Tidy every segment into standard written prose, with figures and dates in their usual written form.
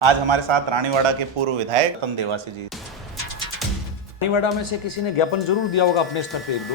आज हमारे साथ रानीवाड़ा के पूर्व विधायक रतन देवासी जी। रानीवाड़ा में से किसी ने ज्ञापन जरूर दिया होगा अपने स्तर पे एक दो,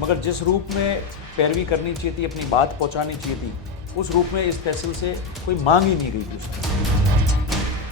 मगर जिस रूप में पैरवी करनी चाहिए थी, अपनी बात पहुंचानी चाहिए थी, उस रूप में इस तहसील से कोई मांग ही नहीं गई थी उसमें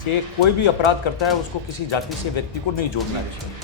कि कोई भी अपराध करता है उसको किसी जाति से व्यक्ति को नहीं जोड़ना चाहिए।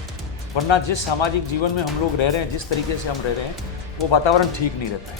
वरना जिस सामाजिक जीवन में हम लोग रह रहे हैं, जिस तरीके से हम रह रहे हैं, वो वातावरण ठीक नहीं रहता है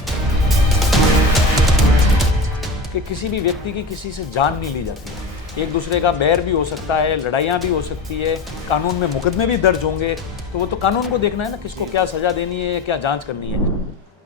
कि किसी भी व्यक्ति की किसी से जान नहीं ली जाती है। एक दूसरे का बैर भी हो सकता है, लड़ाइयाँ भी हो सकती है, कानून में मुकदमे भी दर्ज होंगे, तो वो तो कानून को देखना है ना, किसको क्या सजा देनी है या क्या जांच करनी है।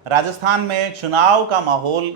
राजस्थान में चुनाव का माहौल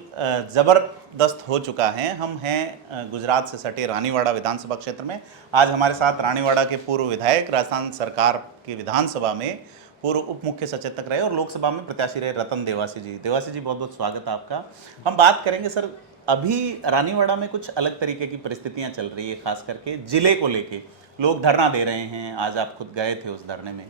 जबरदस्त हो चुका है। हम हैं गुजरात से सटे रानीवाड़ा विधानसभा क्षेत्र में। आज हमारे साथ रानीवाड़ा के पूर्व विधायक, राजस्थान सरकार की विधानसभा में पूर्व उप मुख्य सचेतक रहे और लोकसभा में प्रत्याशी रहे रतन देवासी जी। देवासी जी, बहुत बहुत स्वागत है आपका। हम बात करेंगे सर, अभी रानीवाड़ा में कुछ अलग तरीके की परिस्थितियां चल रही है, खास करके जिले को लेके लोग धरना दे रहे हैं। आज आप खुद गए थे उस धरने में,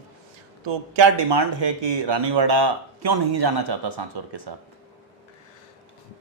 तो क्या डिमांड है कि रानीवाड़ा क्यों नहीं जाना चाहता सांचौर के साथ?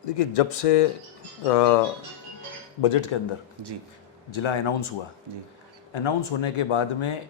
देखिए, जब से बजट के अंदर जी जिला अनाउंस हुआ, जी अनाउंस होने के बाद में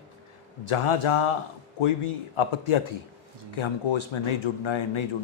जहाँ जहाँ कोई भी आपत्तियाँ थी कि हमको इसमें नहीं जुड़ना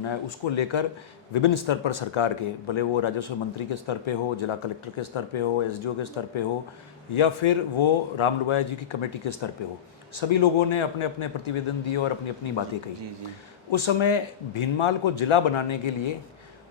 है, उसको लेकर विभिन्न स्तर पर सरकार के, भले वो राजस्व मंत्री के स्तर पे हो, जिला कलेक्टर के स्तर पे हो, एसडीओ के स्तर पे हो, या फिर वो राम लुबाया जी की कमेटी के स्तर पे हो, सभी लोगों ने अपने अपने प्रतिवेदन दिए और अपनी अपनी बातें कही। जी जी उस समय भीनमाल को जिला बनाने के लिए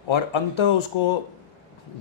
और अंततः उसको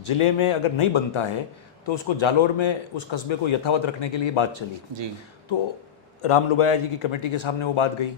जिले में अगर नहीं बनता है तो उसको जालोर में उस कस्बे को यथावत रखने के लिए बात चली। जी तो राम लुबाया जी की कमेटी के सामने वो बात गई,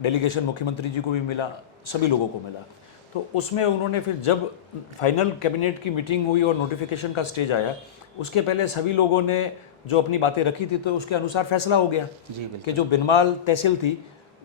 डेलीगेशन मुख्यमंत्री जी को भी मिला, सभी लोगों को मिला। तो उसमें उन्होंने फिर जब फाइनल कैबिनेट की मीटिंग हुई और नोटिफिकेशन का स्टेज आया, उसके पहले सभी लोगों ने जो अपनी बातें रखी थी तो उसके अनुसार फैसला हो गया जी कि जो भीनमाल तहसील थी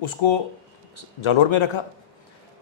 उसको जालोर में रखा।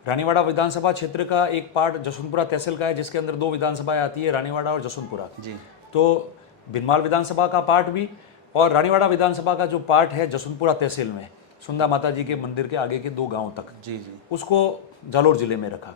रानीवाड़ा विधानसभा क्षेत्र का एक पार्ट जसवंतपुरा तहसील का है, जिसके अंदर दो विधानसभाएं आती है, रानीवाड़ा और जसवंतपुरा। जी तो भीनमाल विधानसभा का पार्ट भी और रानीवाड़ा विधानसभा का जो पार्ट है जसवंतपुरा तहसील में, सुंदा माता जी के मंदिर के आगे के 2 गांव तक, जी जी उसको जालोर जिले में रखा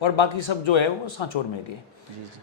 और बाकी सब जो है वो सांचौर में गए। जी जी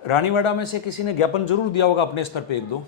रानीवाड़ा में से किसी ने ज्ञापन जरूर दिया होगा अपने स्तर पे एक दो,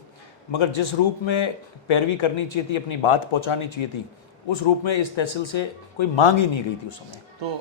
मगर जिस रूप में पैरवी करनी चाहिए थी, अपनी बात पहुंचानी चाहिए थी, उस रूप में इस तहसील से कोई मांग ही नहीं गई थी उस समय। तो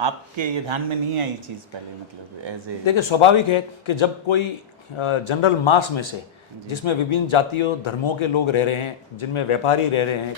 आपके ये ध्यान में नहीं आई चीज़ पहले, मतलब एज ए? देखिए, स्वाभाविक है कि जब कोई जनरल मास में से, जिसमें विभिन्न जातियों धर्मों के लोग रह रहे हैं, जिनमें व्यापारी रह रहे हैं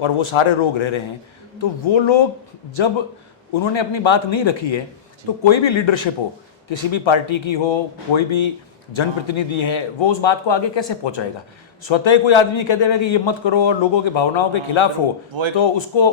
और वो सारे लोग रह रहे हैं, तो वो लोग जब उन्होंने अपनी बात नहीं रखी है, तो कोई भी लीडरशिप हो, किसी भी पार्टी की हो, कोई भी जनप्रतिनिधि है, वो उस बात को आगे कैसे पहुंचाएगा? स्वतः कोई आदमी कह देगा कि ये मत करो और लोगों के भावनाओं के खिलाफ हो, तो उसको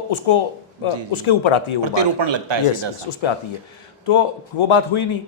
उसके ऊपर आती है, वो प्रतिरूपण लगता है, सीधा सा उस पर आती है। तो वो बात हुई नहीं,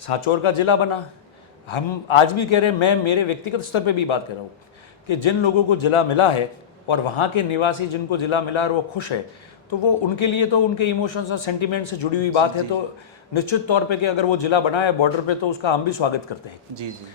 सांचौर का जिला बना। हम आज भी कह रहे हैं, मैं मेरे व्यक्तिगत स्तर पे भी बात कर रहा हूँ कि जिन लोगों को जिला मिला है और वहाँ के निवासी जिनको जिला मिला और वो खुश है, तो वो उनके लिए तो उनके इमोशंस और सेंटिमेंट से जुड़ी हुई बात है। तो निश्चित तौर पे कि अगर वो जिला बना है बॉर्डर पे, तो उसका हम भी स्वागत करते हैं। जी जी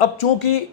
अब चूंकि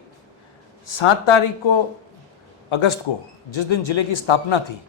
7 तारीख को अगस्त को, जिस दिन जिले की स्थापना थी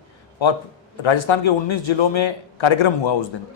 और राजस्थान के 19 जिलों में कार्यक्रम हुआ उस दिन,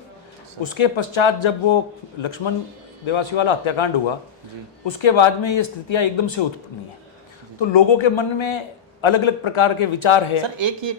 उसके पश्चात जब वो लक्ष्मण देवासी वाला हत्याकांड हुआ, उसके बाद में ये स्थितियां एकदम से उत्पन्न हुई हैं। तो लोगों के मन में अलग अलग प्रकार के विचार है। सर, एक ये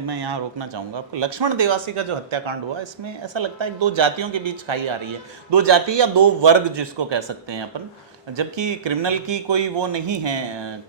मैं यहाँ रोकना चाहूँगा आपको। लक्ष्मण देवासी का जो हत्याकांड हुआ, इसमें ऐसा लगता है 2 जातियों के बीच खाई आ रही है, 2 जाति या 2 वर्ग जिसको कह सकते हैं अपन, जबकि क्रिमिनल की कोई वो नहीं है,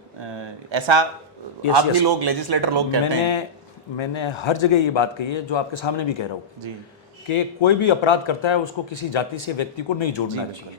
ऐसा आप भी लोग, लेजिस्लेटर लोग कहते हैं। मैंने हर जगह ये बात कही है, जो आपके सामने भी कह रहा हूँ जी कि कोई भी अपराध करता है उसको किसी जाति से व्यक्ति को नहीं जोड़ना चाहिए।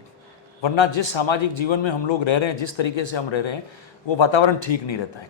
वरना जिस सामाजिक जीवन में हम लोग रह रहे हैं, जिस तरीके से हम रह रहे हैं, वो वातावरण ठीक नहीं रहता है।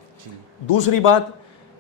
दूसरी बात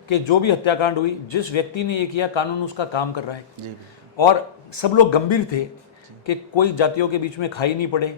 कि जो भी हत्याकांड हुई, जिस व्यक्ति ने ये किया, कानून उसका काम कर रहा है जी और सब लोग गंभीर थे कि कोई जातियों के बीच में खाई नहीं पड़े,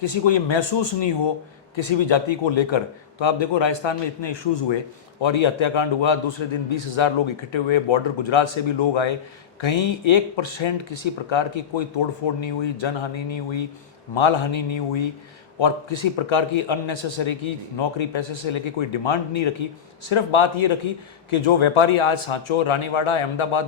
किसी को ये महसूस नहीं हो किसी भी जाति को लेकर। तो आप देखो, राजस्थान में इतने इश्यूज हुए और ये हत्याकांड हुआ, दूसरे दिन 20,000 लोग इकट्ठे हुए, बॉर्डर गुजरात से भी लोग आए, कहीं 1% किसी प्रकार की कोई तोड़फोड़ नहीं हुई, जनहानि नहीं हुई, माल हानि नहीं हुई और किसी प्रकार की अननेसेसरी की नौकरी पैसे से लेके कोई डिमांड नहीं रखी। सिर्फ बात ये रखी कि जो व्यापारी आज सांचौर, रानीवाड़ा, अहमदाबाद,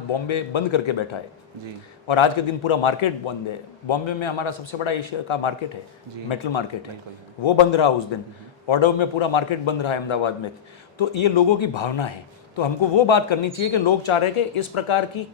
बॉम्बे बंद करके बैठा है जी और आज के दिन पूरा मार्केट बंद है। बॉम्बे में हमारा सबसे बड़ा एशिया का मार्केट है, मेटल मार्केट है, वो बंद रहा उस दिन। ऑर्डर में पूरा मार्केट बंद रहा है अहमदाबाद में। तो ये लोगों की भावना है। तो हमको वो बात करनी चाहिए कि लोग चाह रहे हैं कि इस प्रकार की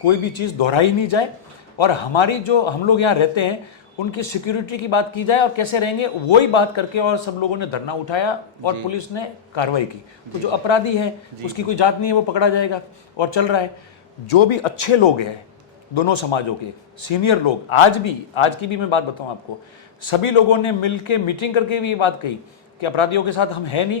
कोई भी चीज़ दोहराई नहीं जाए, और हमारी जो हम लोग यहाँ रहते हैं उनकी सिक्योरिटी की बात की जाए और कैसे रहेंगे वही बात करके, और सब लोगों ने धरना उठाया और पुलिस ने कार्रवाई की। तो जो अपराधी है उसकी कोई जात नहीं है, वो पकड़ा जाएगा और चल रहा है। जो भी अच्छे लोग हैं दोनों समाजों के सीनियर लोग, आज की भी मैं बात बताऊं आपको, सभी लोगों ने मिलके मीटिंग करके भी ये बात कही कि अपराधियों के साथ हम है नहीं।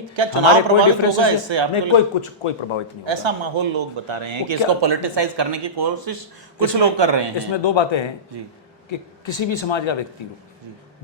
क्या चुनाव प्रभावित होगा इससे? नहीं, कोई प्रभावित नहीं होगा। ऐसा माहौल लोग बता रहे हैं कि इसको पॉलिटिसाइज करने की कोशिश कुछ लोग कर रहे हैं। इसमें दो बातें हैं कि किसी भी समाज का व्यक्ति हो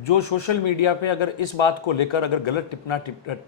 जो सोशल मीडिया पे अगर इस बात को लेकर अगर गलत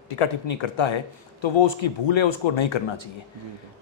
टीका टिप्पणी करता है तो वो उसकी भूल है, उसको नहीं करना चाहिए,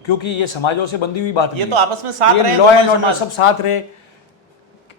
क्योंकि ये समाजों से बंधी हुई बात नहीं ये है। तो आपस में साथ रहे, लॉ एंड ऑर्डर सब साथ रहे।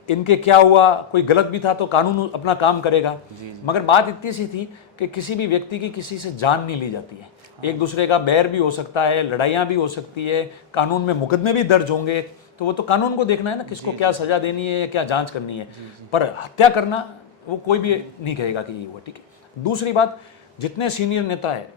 इनके क्या हुआ, कोई गलत भी था तो कानून अपना काम करेगा, मगर बात इतनी सी थी कि किसी भी व्यक्ति की किसी से जान नहीं ली जाती है। एक दूसरे का बैर भी हो सकता है, लड़ाइयाँ भी हो सकती है, कानून में मुकदमे भी दर्ज होंगे, तो वो तो कानून को देखना है ना, किसको क्या सजा देनी है या क्या जांच करनी है। पर हत्या करना वो कोई भी नहीं कहेगा कि ये हुआ, ठीक है। दूसरी बात, जितने सीनियर नेता है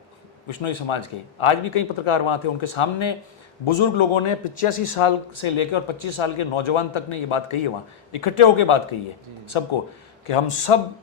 विश्नोई समाज के, आज भी कई पत्रकार वहाँ थे, उनके सामने बुजुर्ग लोगों ने 85 साल से लेकर और 25 साल के नौजवान तक ने ये बात कही है, वहाँ इकट्ठे होकर बात कही है सबको कि हम सब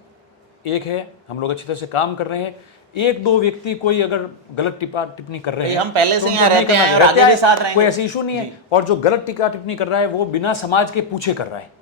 एक है, हम लोग अच्छी तरह से काम कर रहे हैं। एक दो व्यक्ति कोई अगर गलत टिप्पणी कर रहे हैं, हम पहले से तो यहाँ रहते हैं और आगे भी साथ रहेंगे, कोई ऐसी इशू नहीं है। और जो गलत टीका टिप्पणी कर रहा है वो बिना समाज के पूछे कर रहा है।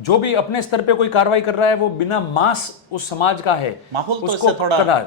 जो भी अपने स्तर पे कोई कार्रवाई कर रहा है वो बिना मास उस समाज का है, माहौल तो उसको इससे थोड़ा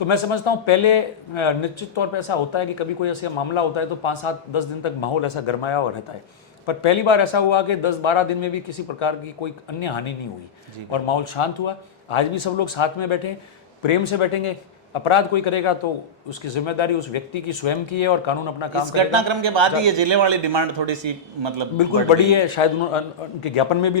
तो मैं समझता हूँ पहले निश्चित तौर पे ऐसा होता है कि कभी कोई ऐसा मामला होता है तो 5-7-10 दिन तक माहौल ऐसा गरमाया हुआ रहता है, पर पहली बार ऐसा हुआ कि 10-12 दिन में भी किसी प्रकार की कोई अन्य हानि नहीं हुई और माहौल शांत हुआ। आज भी सब लोग साथ में बैठे, प्रेम से बैठेंगे। अपराध कोई करेगा तो उसकी जिम्मेदारी उस व्यक्ति की स्वयं की है और कानून अपना काम करेगा। इस घटनाक्रम के बाद ही ये जिले वाली डिमांड थोड़ी सी मतलब बिल्कुल बड़ी है, शायद उनके ज्ञापन में भी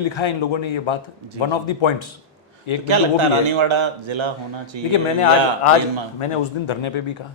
लिखा है इन लोगों ने ये बात, वन ऑफ द पॉइंट्स। एक क्या लगता है रानीवाड़ा जिला होना चाहिए? देखिए, मैंने आज मैंने उस दिन धरने पे भी कहा,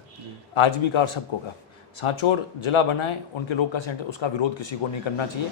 आज भी कहा और सबको कहा, सांचौर जिला बनाए, उनके लोग का सेंटर, उसका विरोध किसी को नहीं करना चाहिए,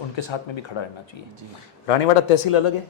उनके साथ में भी खड़ा रहना चाहिए। रानीवाड़ा तहसील अलग है,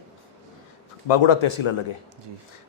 बागोड़ा तहसील अलग है।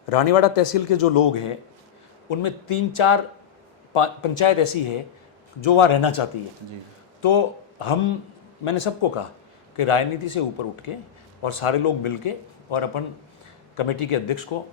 रानीवाड़ा तहसील के जो लोग हैं उनमें 3-4 पंचायत ऐसी है जो वहाँ रहना चाहती है। तो मैंने सबको कहा कि राजनीति से ऊपर उठ के और सारे लोग मिल के और अपन कमेटी के अध्यक्ष को,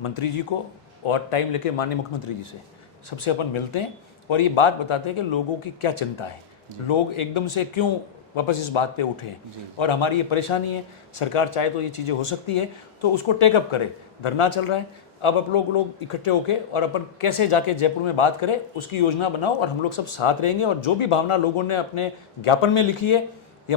मंत्री जी को और टाइम लेके माननीय मुख्यमंत्री जी से सबसे अपन मिलते हैं और ये बात बताते हैं कि लोगों की क्या चिंता है, लोग एकदम से क्यों वापस इस बात पे उठे हैं और हमारी ये परेशानी है। सरकार चाहे तो ये चीज़ें हो सकती है तो उसको टेकअप करे। धरना चल रहा है, अब आप लोग इकट्ठे होके और अपन कैसे जाके जयपुर में बात करें उसकी योजना बनाओ और हम लोग सब साथ रहेंगे। और जो भी भावना लोगों ने अपने ज्ञापन में लिखी है या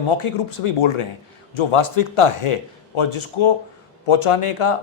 मौखिक रूप से भी बोल रहे हैं, जो वास्तविकता है और जिसको पहुंचाने का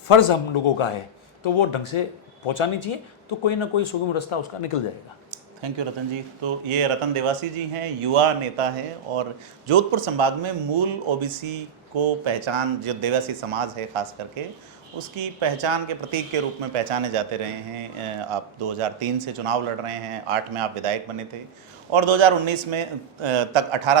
फर्ज हम लोगों का है, तो वो ढंग से पहुंचानी चाहिए, तो कोई ना कोई सुगम रास्ता उसका निकल जाएगा। थैंक यू रतन जी। तो ये रतन देवासी जी हैं, युवा नेता हैं और जोधपुर संभाग में मूल ओबीसी को पहचान, जो देवासी समाज है खास करके, उसकी पहचान के प्रतीक के रूप में पहचाने जाते रहे हैं। आप 2003 से चुनाव लड़ रहे हैं, 8 में आप विधायक बने थे और 2019 में तक 18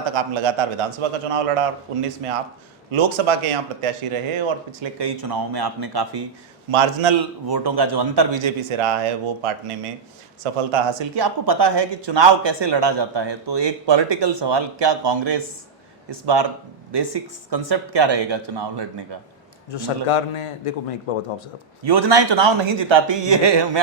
तक आपने लगातार विधानसभा का चुनाव लड़ा और 19 में आप लोकसभा के यहाँ प्रत्याशी रहे और पिछले कई चुनावों में आपने काफ़ी मार्जिनल वोटों का जो अंतर बीजेपी से रहा है वो पाटने में सफलता हासिल की। आपको पता है कि चुनाव कैसे लड़ा जाता है, तो एक पॉलिटिकल सवाल, क्या कांग्रेस इस बार बेसिक कंसेप्ट क्या रहेगा चुनाव लड़ने का? जो सरकार ने, देखो मैं एक बार बताऊँ साहब, योजनाएं चुनाव नहीं जिताती, ये मैं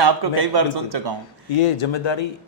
आपको कई बार सुन चुका हूँ। ये जिम्मेदारी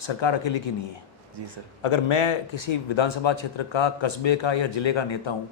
सरकार अकेले की नहीं है। जी सर। अगर मैं किसी विधानसभा क्षेत्र का, कस्बे का या जिले का नेता हूँ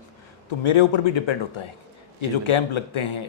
तो मेरे ऊपर भी डिपेंड होता है। ये जो कैंप लगते हैं,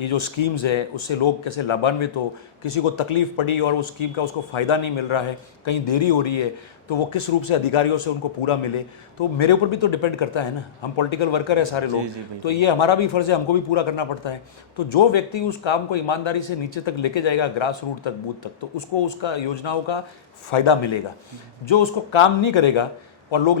ये जो स्कीम्स है, उससे लोग कैसे लाभान्वित हो, किसी को तकलीफ पड़ी और उस स्कीम का उसको फ़ायदा नहीं मिल रहा है, कहीं देरी हो रही है, तो वो किस रूप से अधिकारियों से उनको पूरा मिले, तो मेरे ऊपर भी तो डिपेंड करता है ना। हम पॉलिटिकल वर्कर है सारे लोग, तो ये हमारा भी फर्ज है, हमको भी पूरा करना पड़ता है। तो जो व्यक्ति उस काम को ईमानदारी से नीचे तक लेके जाएगा, ग्रास रूट तक, बूथ तक, तो उसको उसका योजनाओं का फ़ायदा मिलेगा। जो उसको काम नहीं करेगा और लोग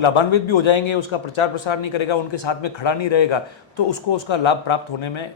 लाभान्वित भी हो जाएंगे, उसका प्रचार प्रसार नहीं करेगा, उनके साथ में खड़ा नहीं रहेगा, तो उसको उसका लाभ प्राप्त होने में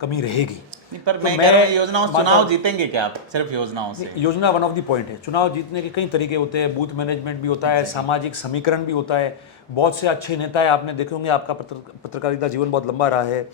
कमी रहेगी। पर तो मैं कह रहा हूं, योजनाओं से चुनाव जीतेंगे क्या आप सिर्फ योजनाओं से? योजना वन ऑफ द पॉइंट है। चुनाव जीतने के कई तरीके होते हैं, बूथ मैनेजमेंट भी होता है, सामाजिक समीकरण भी होता है। बहुत से अच्छे नेता है, आपने देखे होंगे, आपका पत्रकारिता जीवन बहुत लंबा रहा है,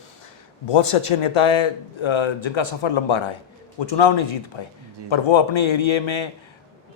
बहुत से अच्छे नेता है जिनका सफ़र लंबा रहा है, वो चुनाव नहीं जीत पाए, पर वो अपने एरिए में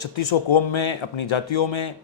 3600 कौम में, अपनी जातियों में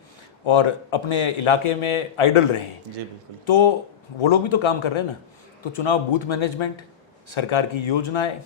और अपने इलाके में आइडल रहे हैं। जी बिल्कुल। तो वो लोग भी तो काम कर रहे हैं ना। तो चुनाव बूथ मैनेजमेंट, सरकार की योजनाएं,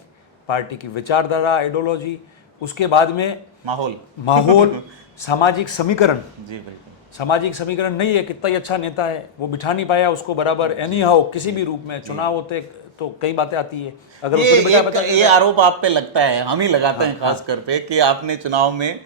पार्टी की विचारधारा, आइडियोलॉजी, उसके बाद में माहौल सामाजिक समीकरण। जी बिल्कुल। सामाजिक समीकरण नहीं है, कितना ही अच्छा नेता है वो बिठा नहीं पाया उसको बराबर, एनी हाउ किसी भी रूप में चुनाव होते तो कई बातें आती है। अगर ये आरोप आप पे लगता है, हम ही लगाते हैं खास कर पे, कि आपने चुनाव में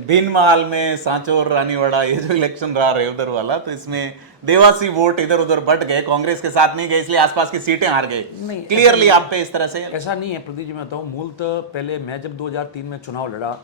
भीनमाल में, सांचौर, रानीवाड़ा, ये जो इलेक्शन रहा रहे उधर वाला, तो इसमें देवासी वोट इधर उधर बट गए, कांग्रेस के साथ नहीं गए, इसलिए आसपास की सीटें हार गए। नहीं, क्लियरली आप पे इस तरह से ऐसा नहीं है प्रदीप जी। मैं बताऊँ, मूलतः पहले मैं जब 2003 में चुनाव लड़ा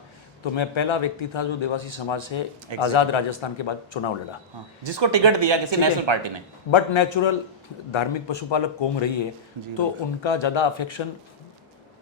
तो मैं पहला व्यक्ति था जो देवासी समाज से आज़ाद राजस्थान के बाद चुनाव लड़ा। जिसको टिकट दिया किसी नेशनल पार्टी ने। बट नेचुरल धार्मिक पशुपालक कौम रही है तो उनका ज़्यादा अफेक्शन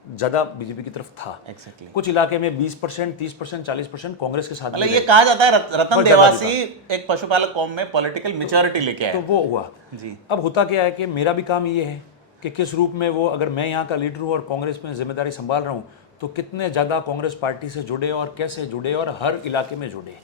ज़्यादा बीजेपी की तरफ था। Exactly. कुछ इलाके में 20%, 30%, 40% कांग्रेस के साथ। मतलब ये कहा जाता है रतन देवासी एक पशुपालक कौम में पॉलिटिकल मैच्योरिटी लेके आए। तो वो हुआ जी। अब होता क्या है कि मेरा भी काम ये है कि किस रूप में वो, अगर मैं यहाँ का लीडर हूँ और कांग्रेस में जिम्मेदारी संभाल रहा हूँ, तो कितने ज़्यादा कांग्रेस पार्टी से जुड़े और कैसे जुड़े और हर इलाके में जुड़े।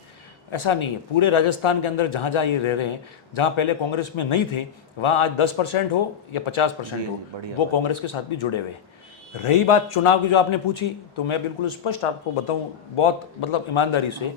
ऐसा नहीं है, पूरे राजस्थान के अंदर जहाँ जहाँ ये रह रहे हैं, जहाँ पहले कांग्रेस में नहीं थे, वहाँ आज 10% हो या 50% हो, वो कांग्रेस के साथ भी जुड़े हुए हैं। रही बात चुनाव की जो आपने पूछी, तो मैं बिल्कुल स्पष्ट आपको बताऊँ बहुत मतलब ईमानदारी से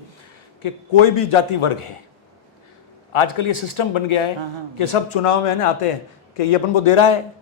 कि कोई भी जाति वर्ग है, आजकल ये सिस्टम बन गया है कि सब चुनाव में आते हैं कि ये अपन को दे रहा है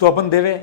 तो अपन देवे,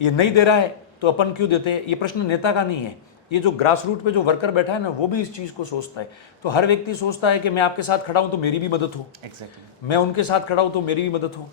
ये नहीं दे रहा है तो अपन क्यों देते हैं। ये प्रश्न नेता का नहीं है, ये जो ग्रास रूट पे जो वर्कर बैठा है ना, वो भी इस चीज़ को सोचता है। तो हर व्यक्ति सोचता है कि मैं आपके साथ खड़ा हूँ तो मेरी भी मदद हो। एग्जैक्टली। मैं उनके साथ खड़ा हूँ तो मेरी भी मदद हो।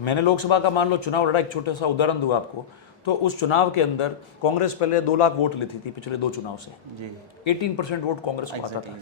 मैंने लोकसभा का मान लो चुनाव लड़ा, एक छोटा सा उदाहरण दूँ आपको, तो उस चुनाव के अंदर कांग्रेस पहले 2 लाख वोट लेती थी पिछले 2 चुनाव से जी। 18% वोट कांग्रेस को आता था।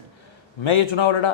मैं ये चुनाव लड़ा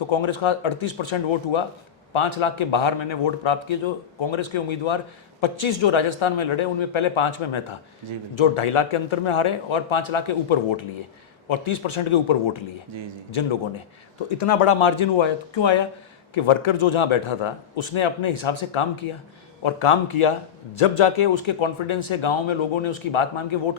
तो कांग्रेस का 38% वोट हुआ। 5 लाख के बाहर मैंने वोट प्राप्त किए। जो कांग्रेस के उम्मीदवार 25 जो राजस्थान में लड़े, उनमें पहले 5 में मैं था जी। जो 2.5 लाख के अंतर में हारे और 5 लाख के ऊपर वोट लिए और 30% के ऊपर वोट लिए जिन लोगों ने। तो इतना बड़ा मार्जिन हुआ है। तो क्यों आया कि वर्कर जो जहाँ बैठा था उसने अपने हिसाब से काम किया, और काम किया जब जाके उसके कॉन्फिडेंस से गांव में लोगों ने उसकी बात मान के वोट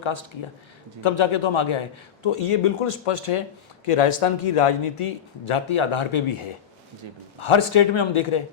कास्ट किया, तब जाके तो हम आगे आए। तो ये बिल्कुल स्पष्ट है कि राजस्थान की राजनीति जाति आधार पे भी है जी। हर स्टेट में हम देख रहे हैं,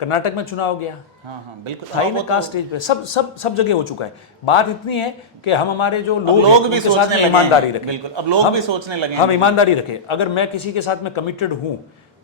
कर्नाटक में चुनाव गया, हाँ बिल्कुल, थाई में कास्ट स्टेज पे सब जगह हो चुका है। बात इतनी है कि हम हमारे जो लोग भी साथ में ईमानदारी रखें। बिल्कुल, अब लोग भी सोचने लगे, हम ईमानदारी रखें। अगर मैं किसी के साथ में कमिटेड हूँ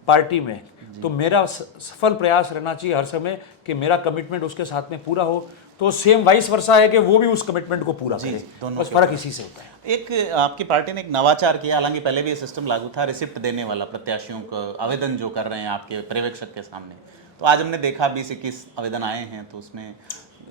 पार्टी में, तो मेरा सफल प्रयास रहना चाहिए हर समय कि मेरा कमिटमेंट उसके साथ में पूरा हो। तो सेम वाइस वर्सा है कि वो भी उस कमिटमेंट को पूरा करे, बस फर्क इसी से होता है। एक आपकी पार्टी ने एक नवाचार किया, हालांकि पहले भी ये सिस्टम लागू था, रिसिप्ट देने वाला प्रत्याशियों को आवेदन जो कर रहे हैं आपके पर्यवेक्षक के सामने। तो आज हमने देखा 20-21 आवेदन आए हैं, तो उसमें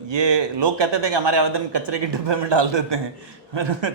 ये लोग कहते थे कि हमारे आवेदन कचरे के डिब्बे में डाल देते हैं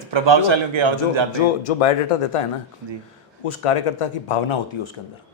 प्रभावशालियों के आवेदन जाते हैं। जो बायोडाटा देता है ना जी, उस कार्यकर्ता की भावना होती है उसके अंदर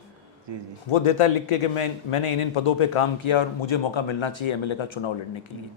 जी। वो देता है लिख के कि मैंने इन पदों पे काम किया और मुझे मौका मिलना चाहिए एमएलए का चुनाव लड़ने के लिए।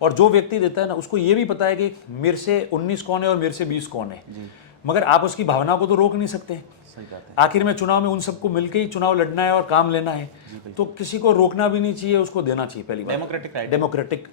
और जो व्यक्ति देता है ना, उसको ये भी पता है कि मेरे से 19 कौन है और मेरे से 20 कौन है जी। मगर आप उसकी भावना को तो रोक नहीं सकते। सही बात है। आखिर में चुनाव में उन सबको मिलकर ही चुनाव लड़ना है और काम लेना है, तो किसी को रोकना भी नहीं चाहिए, उसको देना चाहिए। पहली बात डेमोक्रेटिक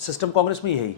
सिस्टम कांग्रेस में यही।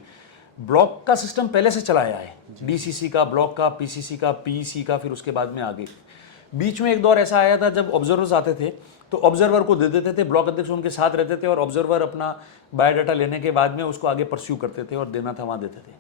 ब्लॉक का सिस्टम पहले से चलाया है, डीसीसी का, ब्लॉक का, पीसीसी का, पीईसी का, फिर उसके बाद में आगे। बीच में एक दौर ऐसा आया था जब ऑब्जर्वर्स आते थे तो ऑब्जर्वर को दे देते थे, ब्लॉक अध्यक्ष उनके साथ रहते थे और ऑब्जर्वर अपना बायोडाटा लेने के बाद में उसको आगे परस्यू करते थे और देना था वहाँ देते थे।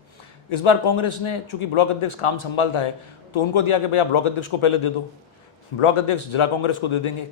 इस बार कांग्रेस ने चूंकि ब्लॉक अध्यक्ष काम संभालता है तो उनको दिया कि भैया ब्लॉक अध्यक्ष को पहले दे दो, ब्लॉक अध्यक्ष जिला कांग्रेस को दे देंगे।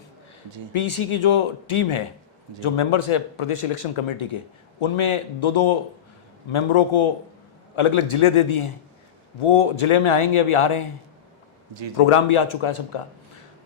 पीईसी की जो टीम है, जो मेंबर्स है प्रदेश इलेक्शन कमेटी के, उनमें 2-2 मेंबरों को अलग अलग जिले दे दिए हैं। वो जिले में आएंगे, अभी आ रहे हैं जी। प्रोग्राम भी आ चुका है सबका।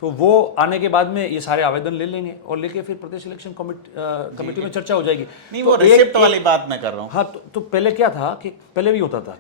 तो वो आने के बाद में ये सारे आवेदन ले लेंगे और लेके फिर प्रदेश इलेक्शन कमेटी में चर्चा हो जाएगी। नहीं, वो रिसिप्ट वाली बात मैं कर रहा हूँ। हाँ, तो पहले क्या था कि पहले भी होता था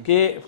कि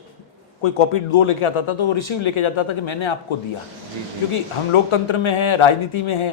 कोई कॉपी 2 लेके आता था तो वो रिसीव लेके जाता था कि मैंने आपको दिया। क्योंकि हम लोकतंत्र में है, राजनीति में है,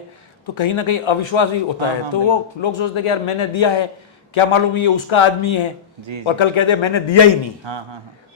तो कहीं ना कहीं अविश्वास ही होता है। तो वो लोग सोचते हैं कि यार मैंने दिया है, क्या मालूम ये उसका आदमी है और कल कह दे मैंने दिया ही नहीं।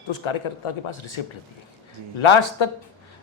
तो उस कार्यकर्ता के पास रिसिप्ट रहती है। लास्ट तक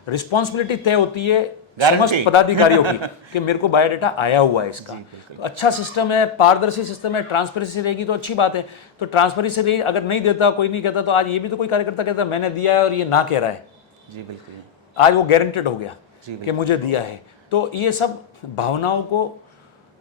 रिस्पॉन्सिबिलिटी तय होती है समस्त पदाधिकारियों की कि मेरे को बायोडाटा आया हुआ है इसका। तो अच्छा सिस्टम है, पारदर्शी सिस्टम है, ट्रांसपेरेंसी रहेगी तो अच्छी बात है। तो ट्रांसपेरेंसी रही, अगर नहीं देता, कोई नहीं कहता, तो आज ये भी तो कोई कार्यकर्ता कहता मैंने दिया है और ये ना कह रहा है, जी बिल्कुल, आज वो गारंटेड हो गया कि मुझे दिया है। तो ये सब भावनाओं को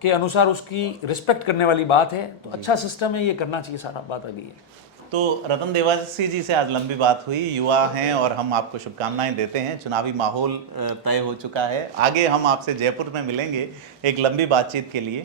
के अनुसार उसकी रिस्पेक्ट करने वाली बात है। तो अच्छा सिस्टम है, ये करना चाहिए, सारा बात अभी है। तो रतन देवासी जी से आज लंबी बात हुई, युवा हैं और हम आपको शुभकामनाएं देते हैं। चुनावी माहौल तय हो चुका है, आगे हम आपसे जयपुर में मिलेंगे एक लंबी बातचीत के लिए।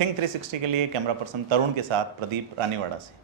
थिंक 360 के लिए कैमरा पर्सन तरुण के साथ प्रदीप रानीवाड़ा से।